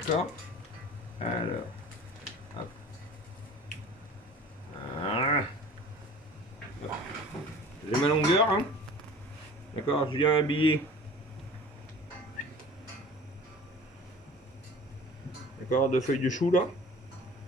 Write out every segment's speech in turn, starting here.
D'accord. Alors, hop. Voilà. J'ai ma longueur, hein. D'accord, je viens habiller. D'accord, 2 feuilles de chou là,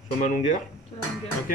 sur ma longueur. Ok. Je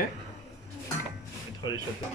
mettrai les châtaignes.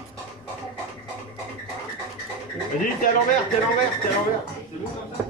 Vas-y, t'es à l'envers, t'es à l'envers, t'es à l'envers. C'est bon comme ça?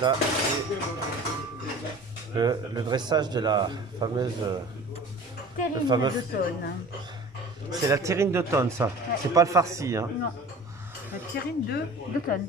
Là, le dressage de la fameuse... Terrine d'automne. C'est la terrine d'automne, ça. Ouais. C'est pas le farci, hein. Non, la terrine d'automne.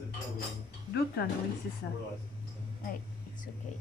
D'automne, oui, c'est ça. Ouais, it's okay.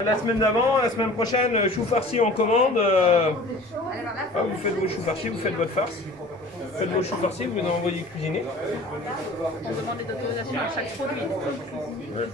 La semaine d'avant, la semaine prochaine, chou farci en commande. Vous faites vos choux farcis, vous faites votre farce. Vous faites vos choux farcis, vous les envoyez cuisiner. On demande des autorisations à chaque produit. Ouais.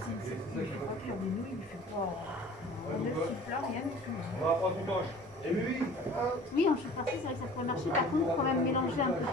Oui, en chou farci, c'est vrai que ça pourrait marcher. Par contre, quand même mélanger un peu de thon,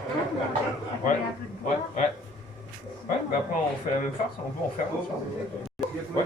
Ouais, un peu de ouais, beurre. ouais. Ouais, bah après on fait la même farce, on peut en faire d'autres. Ouais.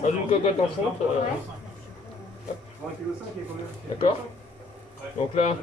Dans une cocotte en fonte. D'accord. Donc là,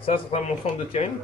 ça sera mon centre de terrine.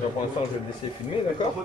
Donc pour l'instant je vais le laisser filmer, d'accord. Froid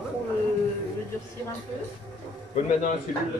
pour le durcir un peu. Vous pouvez le mettre dans la cellule.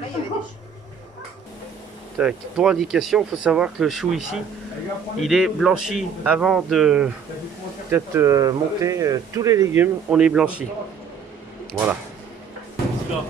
Là, il y avait des choux. Tac. Pour indication, il faut savoir que le chou ici, il est blanchi avant de peut-être monter. Tous les légumes, on les blanchit. Voilà. Là,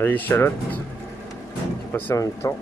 les échalotes, qui passent en même temps.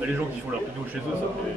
Les gens qui font leur vidéo chez eux, ça fait...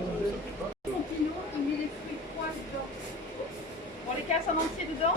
On les casse en entier dedans.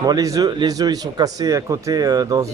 Bon, les œufs, ils sont cassés à côté dans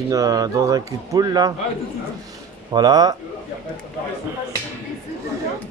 un cul de poule là. Voilà.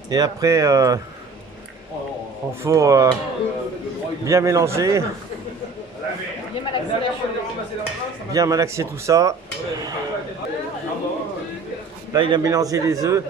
Et après, il faut bien mélanger, Bien malaxer la chose. bien malaxer tout ça. Là, il a mélangé les œufs.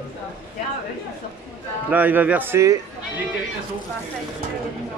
Là, il va verser. Les terrines, elles sont. Hop.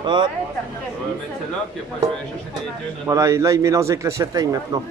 On va mettre celle-là, puis après je vais aller chercher des terrines. Voilà, et là, il mélange avec la châtaigne maintenant.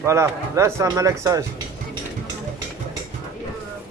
Voilà, là, c'est un malaxage.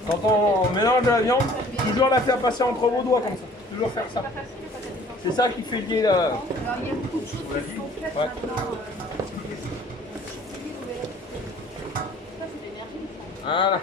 Quand on mélange la viande, toujours la faire passer entre vos doigts comme ça. Toujours faire ça. C'est ça qui fait lier la. Alors, il y a beaucoup de choses qui sont faites Ouais. maintenant. Ça, c'est l'énergie. Voilà.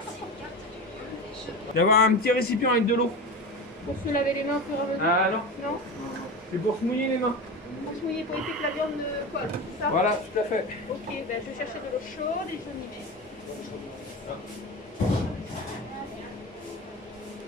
D'avoir un petit récipient avec de l'eau. Pour se laver les mains au fur et à mesure. Ah non, Non. c'est pour se mouiller les mains. Pour se mouiller, pour éviter que la viande ne... Quoi, ça. Voilà, tout à fait. Ok, ben je vais chercher de l'eau chaude et j'en y mets.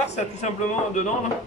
Ça tout simplement dedans là.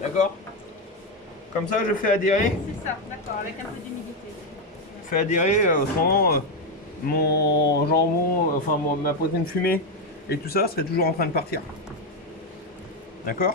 D'accord. Comme ça je fais adhérer. C'est ça, d'accord, avec un peu d'humidité. Je fais adhérer autrement mon jambon, enfin ma poitrine fumée et tout ça serait toujours en train de partir. D'accord.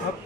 Hop.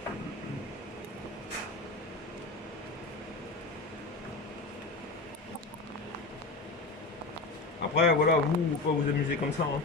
Après voilà, vous pas vous amuser comme ça. Hein.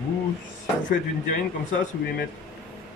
Vous, si vous faites une terrine comme ça, si vous voulez mettre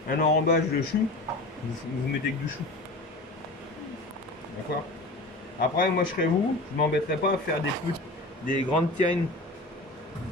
un enrobage de chou, vous mettez que du chou. D'accord. Après, moi je serais vous, je m'embêterais pas à faire des grandes terrines.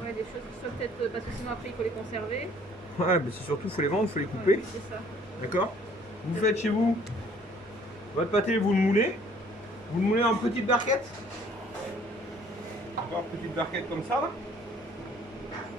Ouais, des choses qui soient peut-être... Parce que sinon après il faut les conserver. Ouais, mais c'est surtout, il faut les vendre, il faut les couper. Ouais, c'est ça. D'accord. Vous faites chez vous votre pâté, vous le moulez. Vous le moulez en petites barquettes. D'accord, petite barquette comme ça là.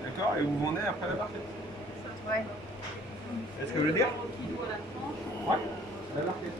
D'accord, et vous vendez après la barquette. Ouais. Est-ce que je veux dire? Kilo à la tranche. Ouais, la barquette.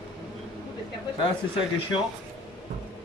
Parce qu'après, Là, c'est ça qui est chiant.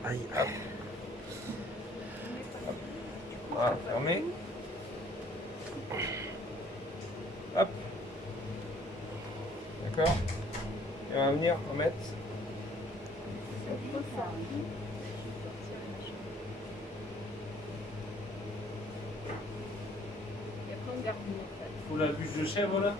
Aïe. Hop. Hop. Voilà, fermé. Hop. D'accord. Et on va venir remettre. Et après on garde en fait. Faut la bûche de chèvre là.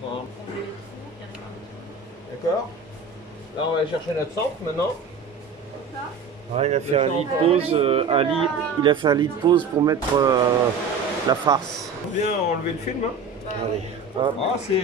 Voilà. D'accord. Là, on va aller chercher notre centre maintenant. Ouais, il a fait un lit de pause, il a fait un lit de pause pour mettre la farce. Faut bien enlever le film. Hein. Allez, hop. Ah, c'est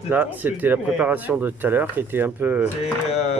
peut-être Là, pas ce que c'était je la dis, mais préparation de tout à l'heure qui était un peu c'est,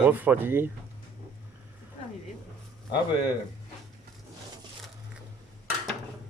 refroidie. Ah ben.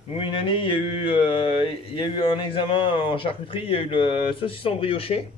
Nous, une année, il y a eu un examen en charcuterie, il y a eu le saucisson brioché.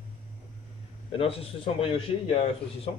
Et dans ce saucisson brioché, il y a un saucisson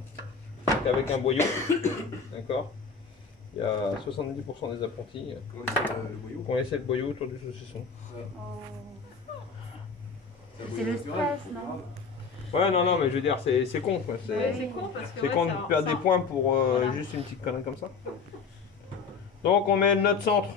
avec un boyau. D'accord. Il y a 70% des apprentis qui ont laissé le boyau autour du saucisson. C'est le stress, non? Ouais, non, mais je veux dire, c'est con quoi. C'est con parce que C'est ouais, con de ça- perdre ça- des points pour Voilà. juste une petite connerie comme ça. Donc on met notre centre.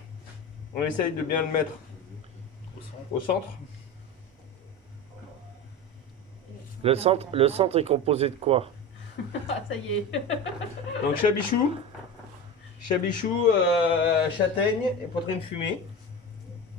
On essaye de bien le mettre au centre. Le centre est composé de quoi? Ah, ça y est. Donc chabichou, châtaigne et poitrine fumée.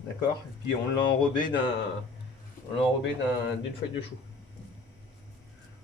D'accord. Et puis on l'a enrobé d'une feuille de chou.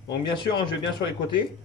Donc bien sûr, je vais bien sur les côtés.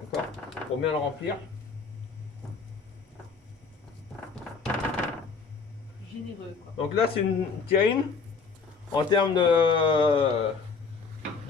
D'accord. Pour bien le remplir. Généreux, quoi. Donc là, c'est une terrine en termes de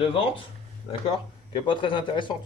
vente, d'accord, qui n'est pas très intéressante.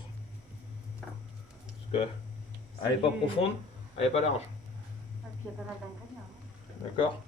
Parce que elle n'est pas profonde, elle n'est pas large. Ah, puis il y a pas mal d'ingrédients. Hein. D'accord.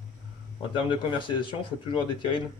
En termes de commercialisation, il faut toujours des terrines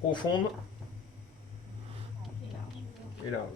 profondes et larges.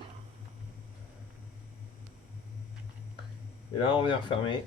Et là, on vient refermer.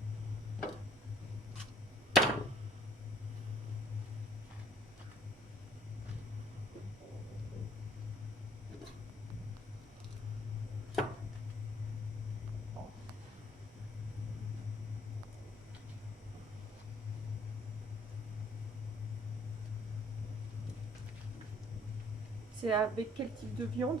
C'est avec quel type de viande?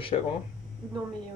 Chèvre. Hein. Non, mais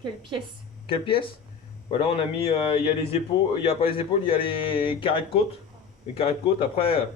quelle pièce? Quelle pièce? Voilà, on a mis, il y a les épaules, il n'y a pas les épaules, il y a les carrés de côte. Les carrés de côte, après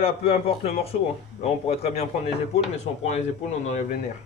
là, peu importe le morceau. Hein. Là, on pourrait très bien prendre les épaules, mais si on prend les épaules, on enlève les nerfs.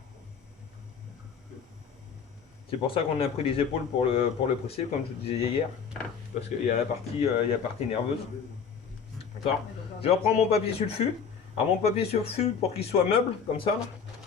C'est pour ça qu'on a pris les épaules pour le presser, comme je vous disais hier. Parce qu'il y a la partie nerveuse. D'accord. Je reprends mon papier sulfu. Alors mon papier sulfu, pour qu'il soit meuble, comme ça,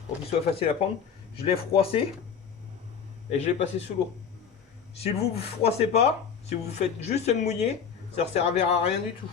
pour qu'il soit facile à prendre, je l'ai froissé et je l'ai passé sous l'eau. Si vous ne froissez pas, si vous faites juste le mouiller, ça ne servira à rien du tout.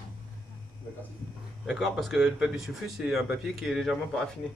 D'accord. Parce que le papier sulfu, c'est un papier qui est légèrement paraffiné.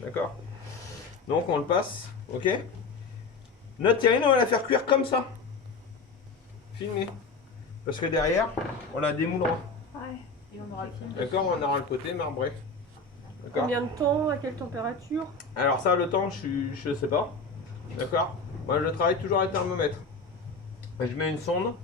D'accord. Donc on le passe, ok. Notre terrine, on va la faire cuire comme ça. Filmé. Parce que derrière, on la démoulera. Et on aura le film. D'accord, on aura le côté marbré. D'accord. Combien de temps? À quelle température? Alors ça, le temps, je sais pas. D'accord. Moi, je travaille toujours à thermomètre. Je mets une sonde,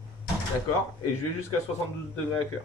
d'accord, et je vais jusqu'à 72 degrés à cœur.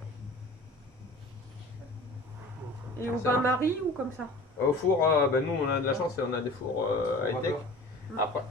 Et au Ça va. bain-marie ou comme ça? Au four, ben nous, on a de la chance et on a des fours high-tech. Après,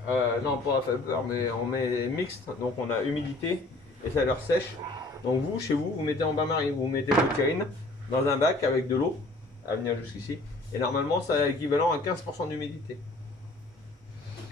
non, pas à vapeur, mais on met mixte, donc on a humidité et ça leur sèche. Donc vous, chez vous, vous mettez en bain-marie, vous mettez votre terrine dans un bac avec de l'eau à venir jusqu'ici. Et normalement, ça a l'équivalent à 15% d'humidité.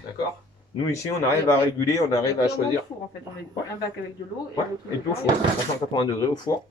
D'accord. Nous ici, on arrive à réguler, on arrive à choisir. Au four, en fait. On met un bac avec de l'eau et Ouais, l'autre et puis au four, à 180 degrés au four,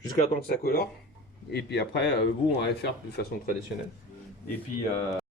jusqu'à temps que ça colore. Et puis après, vous, on va le faire de façon traditionnelle. Et puis,